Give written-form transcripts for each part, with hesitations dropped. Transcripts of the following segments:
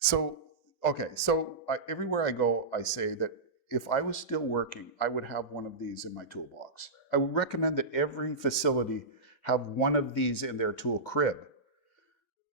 So, okay, so everywhere I go, I say that if I was still working, I would have one of these in my toolbox. I would recommend that every facility have one of these in their tool crib.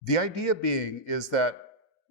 The idea being is that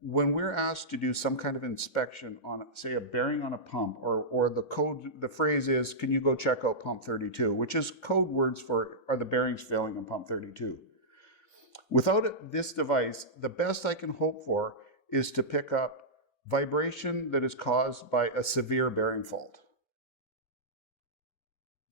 when we're asked to do some kind of inspection on, say, a bearing on a pump, or the phrase is, can you go check out pump 32, which is code words for, are the bearings failing on pump 32? Without this device, the best I can hope for is to pick up vibration that is caused by a severe bearing fault.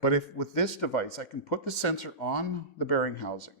But if with this device, I can put the sensor on the bearing housing,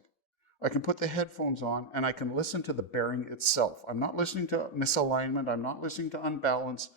I can put the headphones on, and I can listen to the bearing itself. I'm not listening to misalignment, I'm not listening to unbalance,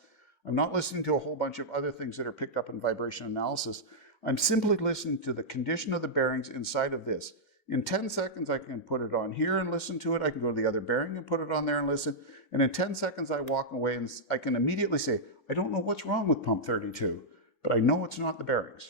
I'm not listening to a whole bunch of other things that are picked up in vibration analysis. I'm simply listening to the condition of the bearings inside of this. In 10 seconds, I can put it on here and listen to it. I can go to the other bearing and put it on there and listen. And in 10 seconds, I walk away and I can immediately say, I don't know what's wrong with pump 32, but I know it's not the bearings.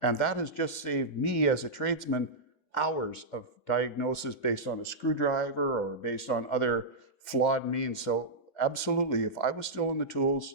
And that has just saved me as a tradesman hours of diagnosis based on a screwdriver or based on other flawed means. So absolutely, if I was still in the tools,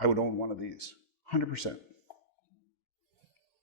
I would own one of these, 100%.